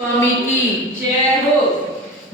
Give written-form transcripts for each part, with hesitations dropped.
स्वामी की जय हो।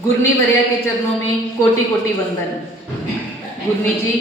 गुरनी वर्या के चरणों में कोटि कोटि वंदन। गुरनी जी,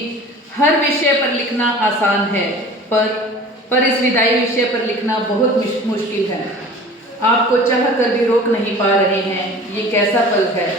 हर विषय पर लिखना आसान है, पर इस विदाई विषय पर लिखना बहुत मुश्किल है। आपको चाह कर भी रोक नहीं पा रहे हैं, ये कैसा पल है।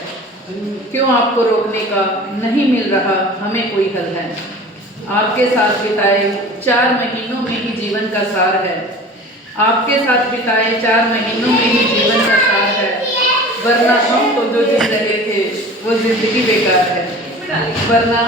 क्यों आपको रोकने का नहीं मिल रहा हमें कोई हल है। आपके साथ बिताए 4 महीनों में ही जीवन का सार है। आपके साथ बिताए 4 महीनों में ही जीवन का सार है। वरना हम तो जो जी रहे थे वो जिंदगी बेकार है। वरना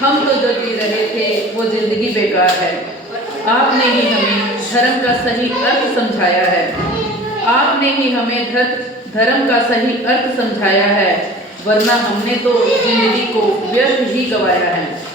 हम तो जो जी रहे थे वो जिंदगी बेकार है। आपने ही हमें धर्म का सही अर्थ समझाया है। आपने ही हमें धर्म का सही अर्थ समझाया है। वरना हमने तो जिंदगी को व्यर्थ ही गवाया है।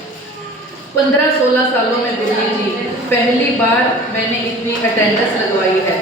15-16 सालों में गुरनी जी पहली बार मैंने इतनी अटेंडेंस लगवाई है।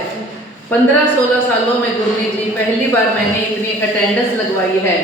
15-16 सालों में गुरनी जी पहली बार मैंने इतनी अटेंडेंस लगवाई है।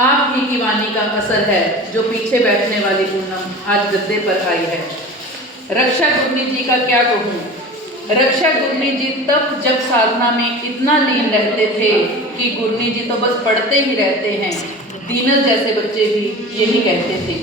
आप ही की वाणी का असर है जो पीछे बैठने वाली पूनम आज गद्दे पर आई है। रक्षा गुरनी जी का क्या कहूँ। रक्षा गुरनी जी तब जब साधना में इतना लीन रहते थे कि गुरनी जी तो बस पढ़ते ही रहते हैं। दीनल जैसे बच्चे भी यही कहते थे।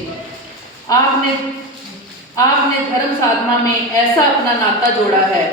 आपने धर्म साधना में ऐसा अपना नाता जोड़ा है।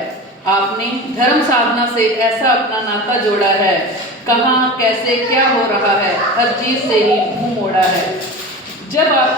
आपने धर्म साधना से ऐसा अपना नाता जोड़ा है। कहाँ कैसे क्या हो रहा है हर चीज से ही मुंह मोड़ा है। जब आप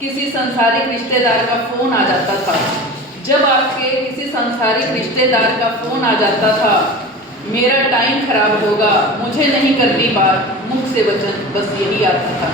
किसी संसारिक रिश्तेदार का फोन आ जाता था, जब आपके किसी संसारिक रिश्तेदार का फोन आ जाता था, मेरा टाइम खराब होगा, मुझे नहीं करनी बात, मुख से वचन बस यही आता था।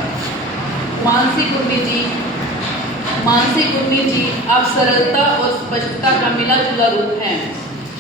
मानसी गुरनी जी, आप सरलता और स्पष्टता का मिला जुला रूप हैं।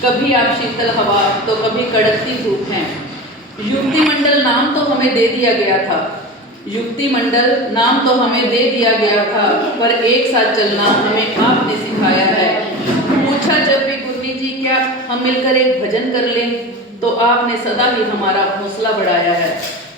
कभी आप शीतल हवा तो कभी कड़कती धूप हैं। युक्ति मंडल नाम तो हमें दे दिया गया था। युक्ति मंडल नाम तो हमें दे दिया गया था, पर एक साथ चलना हमें आपने सिखाया है। पूछा जब भी गुरनी जी क्या हम मिलकर एक भजन कर लें, तो आपने सदा ही हमारा हौसला बढ़ाया है।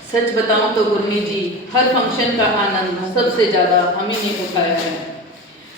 सच बताऊं तो गुरनी जी, हर फंक्शन का आनंद सबसे ज्यादा हम ही ने उठाया है।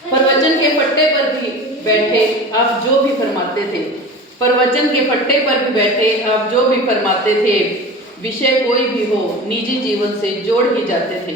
प्रवचन के फट्टे पर भी बैठे आप जो भी फरमाते थे, प्रवचन के फट्टे पर भी बैठे आप जो भी फरमाते थे, विषय कोई भी हो निजी जीवन से जोड़ ही जाते थे।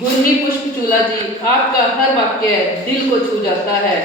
गुरनी पुष्पचूला जी, आपका हर वाक्य दिल को छू जाता है।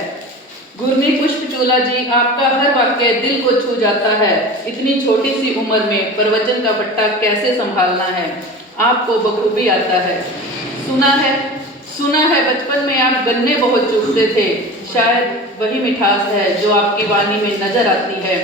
गुरनी पुष्पचूला जी, आपका हर वाक्य दिल को छू जाता है। इतनी छोटी सी उम्र में प्रवचन का पट्टा कैसे संभालना है आपको बखूबी आता है। सुना है बचपन में आप गन्ने बहुत चूसते थे। शायद वही मिठास है जो आपकी वाणी में नजर आती है।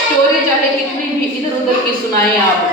स्टोरी चाहे कितनी भी इधर उधर की सुनाएं आप,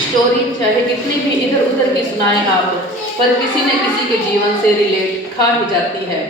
स्टोरी चाहे कितनी भी इधर उधर की सुनाएं आप, पर किसी न किसी के जीवन से रिलेट खा ही जाती है।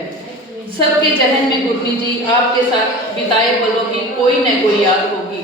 सबके जहन में गुरनी जी आपके साथ बिताए पलों की कोई न कोई याद होगी।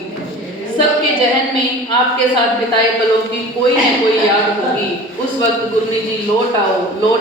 सबके जहन में आपके साथ बिताए पलों की कोई न कोई याद होगी। उस वक्त गुरनी जी लौट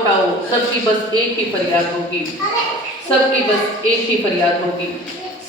आओ, सबकी बस एक ही फरियाद होगी। सबकी बस एक ही फरियाद होगी।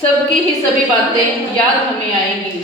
सबकी ही सभी बातें याद हमें आएंगी।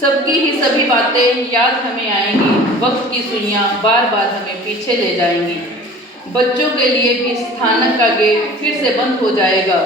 सबकी ही सभी बातें याद हमें आएंगी। वक्त की सुइयां बार बार हमें पीछे ले जाएंगी। बच्चों के लिए भी स्थानक का गेट फिर से बंद हो जाएगा।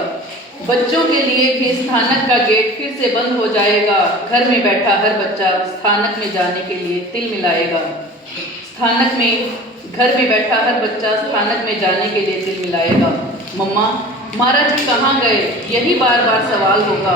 बच्चों के लिए भी स्थानक का गेट फिर से बंद हो जाएगा। घर में बैठा हर बच्चा स्थानक में जाने के लिए तिल मिलाएगा। घर में बैठा हर बच्चा स्थानक में जाने के लिए तिल मिलाएगा। मम्मा महाराज जी कहाँ गए, यही बार बार सवाल होगा।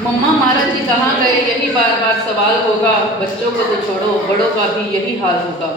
मम्मा महाराज जी कहाँ गए, यही बार बार सवाल होगा। बच्चों को तो छोड़ो, बड़ों का भी यही हाल होगा।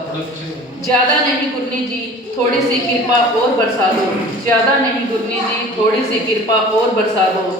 ज्यादा नहीं गुरनी जी, थोड़ी सी कृपा और बरसा दो। ज्यादा नहीं गुरनी जी, थोड़ी सी कृपा और बरसा दो।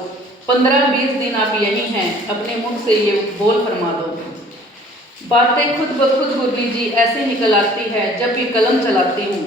15-20 दिन आप यही हैं, अपने मुख से ये बोल फरमा दो। बातें खुद ब खुद गुरनी जी ऐसे निकल आती है जब भी कलम चलाती हूँ।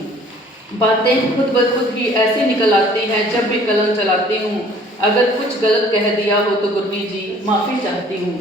बातें खुद ब खुद ही ऐसे निकल आती हैं जब भी कलम चलाती हूँ। अगर कुछ गलत कह दिया हो तो गुरनी जी माफ़ी चाहती हूँ।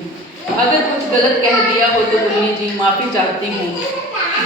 अगर कुछ गलत कह दिया हो तो गुरनी जी माफ़ी चाहती हूँ।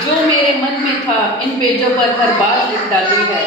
जो मेरे मन में था इन पेजों पर हर बात लिख डाली है।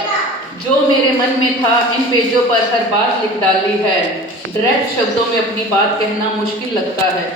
जो मेरे मन में था इन पेजों पर हर बात लिख डाली है। डायरेक्ट शब्दों में अपनी बात कहना मुश्किल लगता है।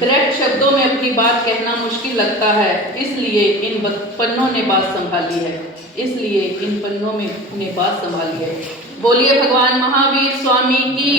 डायरेक्ट शब्दों में अपनी बात कहना मुश्किल लगता है। इसलिए इन पन्नों ने बात संभाली है। इसलिए इन पन्नों में उन्हें बात संभाली है। बोलिए भगवान महावीर स्वामी की।